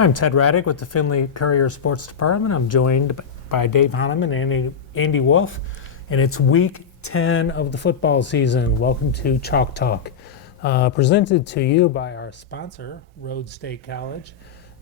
I'm Ted Raddick with the Findlay Courier Sports Department. I'm joined by Dave Hahnemann and Andy Wolf, and it's week 10 of the football season. Welcome to Chalk Talk, presented to you by our sponsor, Rhodes State College.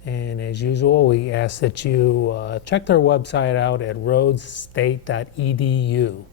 And as usual, we ask that you check their website out at rhodesstate.edu.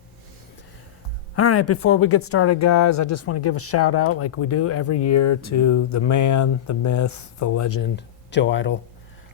All right, before we get started, guys, I just want to give a shout out, like we do every year, to the man, the myth, the legend, Joe Idle.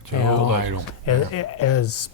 Joe Idle. As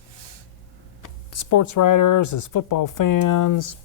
sports writers, as football fans,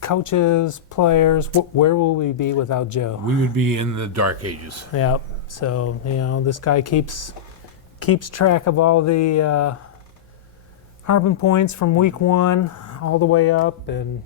coaches, players, where will we be without Joe? We would be in the dark ages. Yep. So, this guy keeps track of all the Harbin points from week one all the way up, and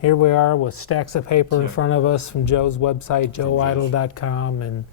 here we are with stacks of paper in front of us from Joe's website, joeidle.com, and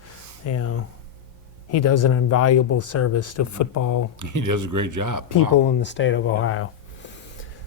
he does an invaluable service to football. He does a great job. People in the state of Ohio.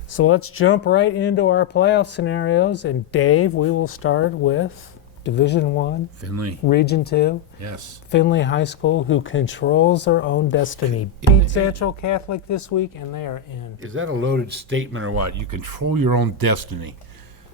So let's jump right into our playoff scenarios, and Dave, we will start with Division I, Findlay. Region 2. Yes. Findlay High School, who controls their own destiny. Beat Central Catholic this week, and they are in. Is that a loaded statement or what? You control your own destiny.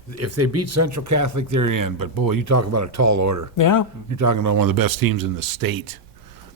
If they beat Central Catholic, they're in. But, boy, you talk about a tall order. Yeah. You're talking about one of the best teams in the state.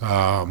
But,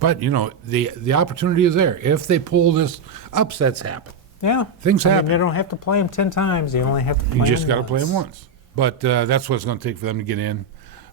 the opportunity is there. If they pull this, upsets happen. Yeah. Things happen. They don't have to play them 10 times. You only have to play them You just got to once. play them once. But that's what it's going to take for them to get in.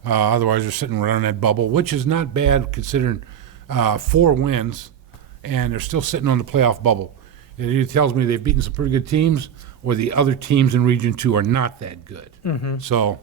Otherwise, they're sitting right on that bubble, which is not bad considering 4 wins, and they're still sitting on the playoff bubble. It either tells me they've beaten some pretty good teams, or the other teams in Region 2 are not that good. Mm-hmm. So,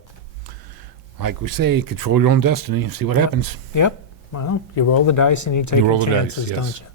like we say, control your own destiny and see what happens. Yep. Well, you roll the dice and you take your chances, yes. don't you?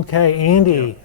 Okay, Andy,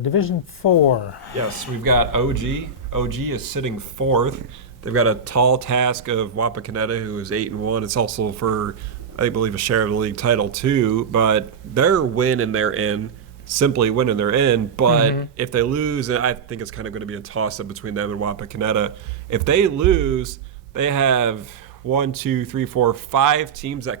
Division 4. Yes, we've got OG. OG is sitting 4th. They've got a tall task of Wapakoneta, who is 8-1. It's also for, I believe, a share of the league title too. But they're win and they're in. Simply win and they're in. But if they lose, and I think it's kind of going to be a toss-up between them and Wapakoneta. If they lose, they have 5 teams that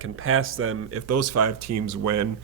can pass them if those 5 teams win.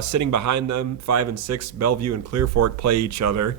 Sitting behind them, 5 and 6, Bellevue and Clear Fork play each other,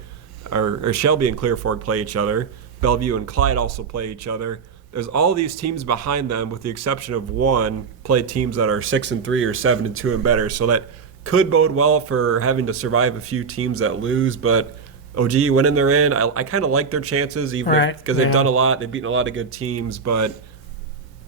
or Shelby and Clear Fork play each other. Bellevue and Clyde also play each other. There's all these teams behind them, with the exception of one, play teams that are 6 and 3 or 7 and 2 and better. So that could bode well for having to survive a few teams that lose. But OG, winning they're in, I kind of like their chances, even because they've done a lot. They've beaten a lot of good teams, but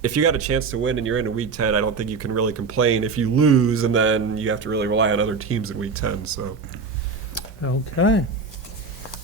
if you got a chance to win and you're in week 10, I don't think you can really complain if you lose, and then you have to really rely on other teams in week 10. So, Okay.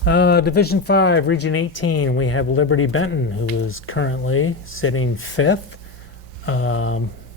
Division 5, Region 18, we have Liberty Benton, who is currently sitting 5th.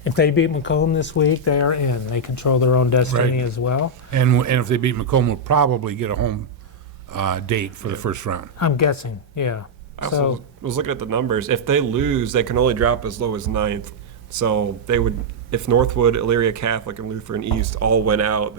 If they beat Macomb this week, they are in. They control their own destiny as well. And if they beat Macomb, we'll probably get a home date for the first round. I'm guessing, yeah. I also was looking at the numbers. If they lose, they can only drop as low as 9th. So they would, if Northwood, Elyria Catholic, and Lutheran East all went out,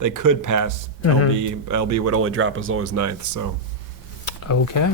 they could pass LB. LB would only drop as low as 9th. So. Okay.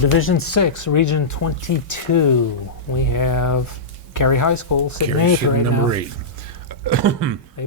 Division 6, Region 22, we have Cary High School sitting 8th right now. number 8.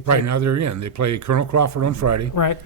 Right now they're in. They play Colonel Crawford on Friday. Right.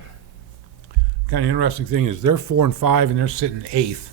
Kind of interesting thing is they're 4 and 5 and they're sitting 8th.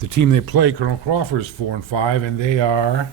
The team they play, Colonel Crawford, is 4 and 5 and they are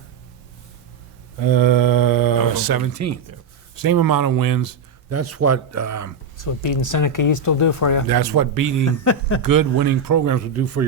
17th. Yeah. Same amount of wins. That's what. That's what beating Seneca East will do for you. That's what beating good winning programs will do for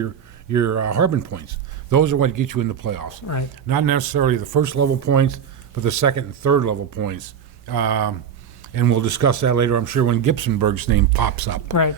your Harbin points. Those are what get you in the playoffs. Right. Not necessarily the first level points, but the second and third level points. And we'll discuss that later, I'm sure, when Gibsonburg's name pops up. Right.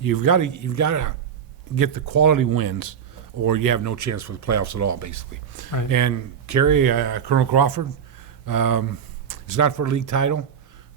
You've got to get the quality wins, or you have no chance for the playoffs at all, basically. Right. And Cary, Colonel Crawford, it's not for a league title,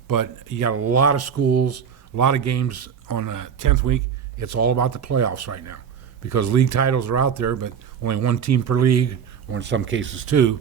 but you got a lot of schools, a lot of games on the 10th week. It's all about the playoffs right now, because league titles are out there, but only one team per league, or in some cases 2,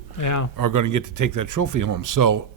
are going to get to take that trophy home. So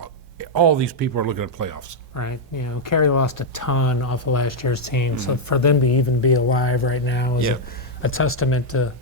all these people are looking at playoffs. Right. Cary lost a ton off of last year's team, so for them to even be alive right now is a testament to,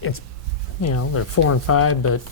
it's they're 4-5, but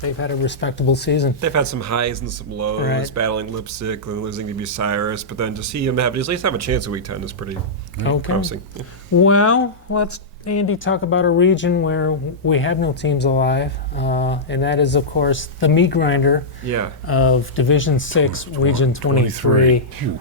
they've had a respectable season. They've had some highs and some lows, Right. battling Lipstick, losing to Bucyrus, but then to see them at least have a chance at Week 10 is pretty Okay. promising. Well, let's, Andy, talk about a region where we have no teams alive, and that is, of course, the meat grinder Yeah. of Division 6, Region 23. Phew.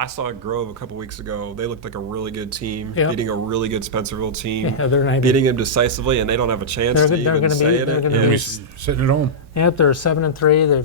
I saw Grove a couple weeks ago. They looked like a really good team, Yep. beating a really good Spencerville team, Yeah, they're not beating them decisively, and they don't have a chance to even gonna say it. they're gonna Yeah. be, He's sitting at home. Yep, they're 7-3. They're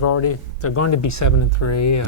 going to be 7-3.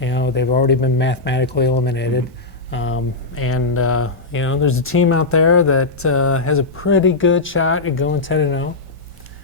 They've already been mathematically eliminated. There's a team out there that has a pretty good shot at going 10-0.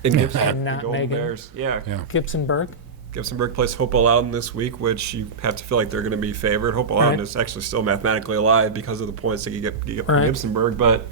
And Gibson, And the not Golden making it. Bears. Yeah. Yeah. Gibsonburg. Gibsonburg plays Hopewell Loudon this week, which you have to feel like they're going to be favored. Hopewell Loudon Right. is actually still mathematically alive because of the points that you get from Right. Gibsonburg. But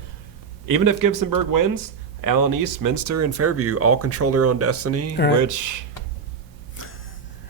even if Gibsonburg wins, Allen East, Minster, and Fairview all control their own destiny, Right. which,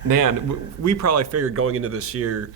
man, we probably figured going into this year,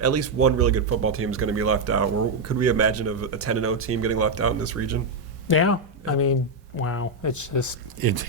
at least one really good football team is going to be left out. Could we imagine a 10-0 team getting left out in this region? Yeah, I mean, wow. It's just, It's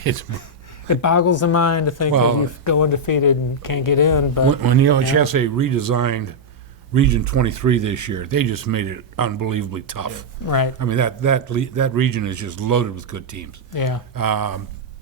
it boggles the mind to think Well, that you go undefeated and can't get in. But when the LHSA redesigned Region 23 this year, they just made it unbelievably tough. right, I mean, that region is just loaded with good teams. yeah.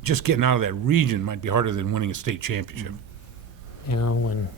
Just getting out of that region might be harder than winning a state championship. When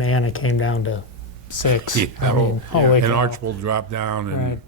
Anna came down to 6, Yeah. I mean, holy And cow. Archibald dropped down, and Right.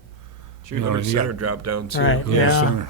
Junior You know, center yeah. dropped down, too. Right. Yeah. center.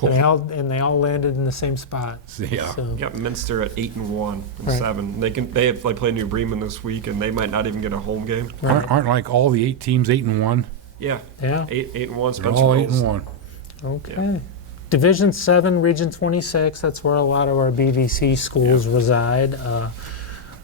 They all landed in the same spot. Yeah. So, You got Minster at 8-1 and Right. 7. They play New Bremen this week, and they might not even get a home game. Aren't like all the 8 teams 8-1? Yeah, yeah. 8-1. They're all Spencerville's 8-1. Okay. Division 7, Region 26, that's where a lot of our BVC schools reside.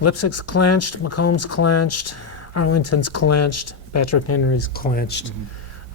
Lipsick's clinched, Macomb's clinched, Arlington's clinched, Patrick Henry's clinched.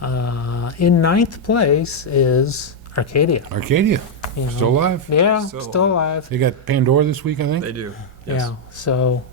In 9th place is Arcadia. Arcadia, You know. still alive. Yeah, Still still alive. They got Pandora this week, I think. They do. Yes. Yeah, so,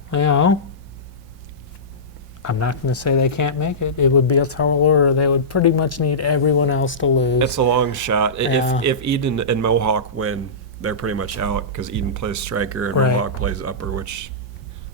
I'm not going to say they can't make it. It would be a tall order. They would pretty much need everyone else to lose. It's a long shot. Yeah. If Eden and Mohawk win, they're pretty much out because Eden plays striker and Right. Mohawk plays upper, which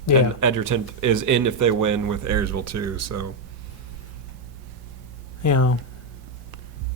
yeah, and Edgerton is in if they win with Ayersville too. So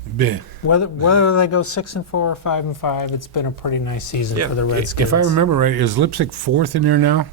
Beh, whether they go 6-4 or 5-5, it's been a pretty nice season Yeah. for the Redskins. if I remember right, is Lipsick 4th in there now?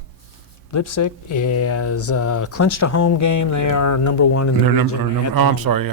Lipsick is clinched a home game. They are number 1 in the Their region. number, at the I'm moment. sorry,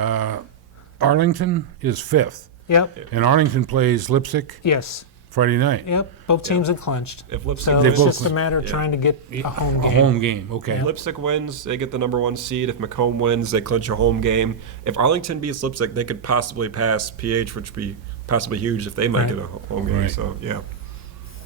Arlington is 5th. Yep. And Arlington plays Lipsick Yes. Friday night. Yep. Both teams have clinched. if Lipstick So They it's both just a clinched. matter of Yeah. trying to get a home A game. home game, okay. Yeah. Lipstick wins, they get the number 1 seed. If Macomb wins, they clinch a home game. If Arlington beats Lipstick, they could possibly pass PH, which would be possibly huge if they might Right. get a home game. Right. So yeah,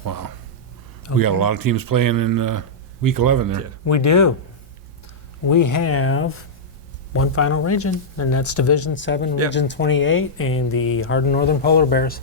Wow. We got a lot of teams playing in week 11 there. Yeah. We do. We have one final region, and that's Division 7, Yeah. Region 28, and the Hardin Northern Polar Bears.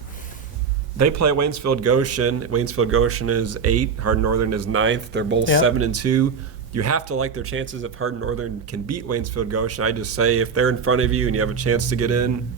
they play Waynesfield Goshen. Waynesfield Goshen is 8. Hardin Northern is 9th. They're both Yep. 7-2. You have to like their chances if Hardin Northern can beat Waynesfield Goshen. I just say if they're in front of you and you have a chance to get in,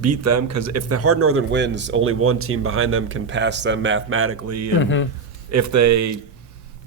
beat them, because if the Hardin Northern wins, only one team behind them can pass them mathematically. And if they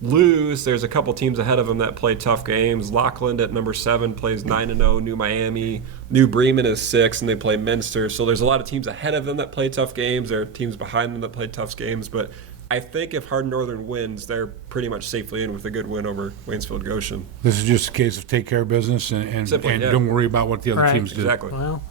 lose, there's a couple teams ahead of them that play tough games. Lockland at number 7 plays 9-0. New Miami, New Bremen is 6, and they play Minster. So there's a lot of teams ahead of them that play tough games. There are teams behind them that play tough games. But I think if Hardin Northern wins, they're pretty much safely in with a good win over Waynesfield Goshen. This is just a case of take care of business and Simply, yeah. don't worry about what the other Right. teams do. Exactly. Well,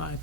I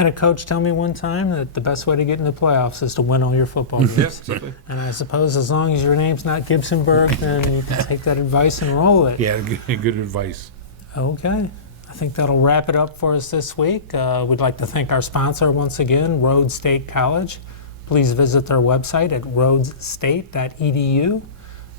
had a coach tell me one time that the best way to get into the playoffs is to win all your football games. Yeah, simply. And I suppose as long as your name's not Gibsonburg, then you can take that advice and roll with it. Yeah, good advice. Okay. I think that'll wrap it up for us this week. We'd like to thank our sponsor once again, Rhodes State College. Please visit their website at rhodesstate.edu.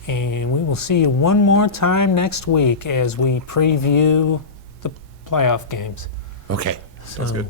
And we will see you one more time next week as we preview the playoff games. Okay. Sounds good.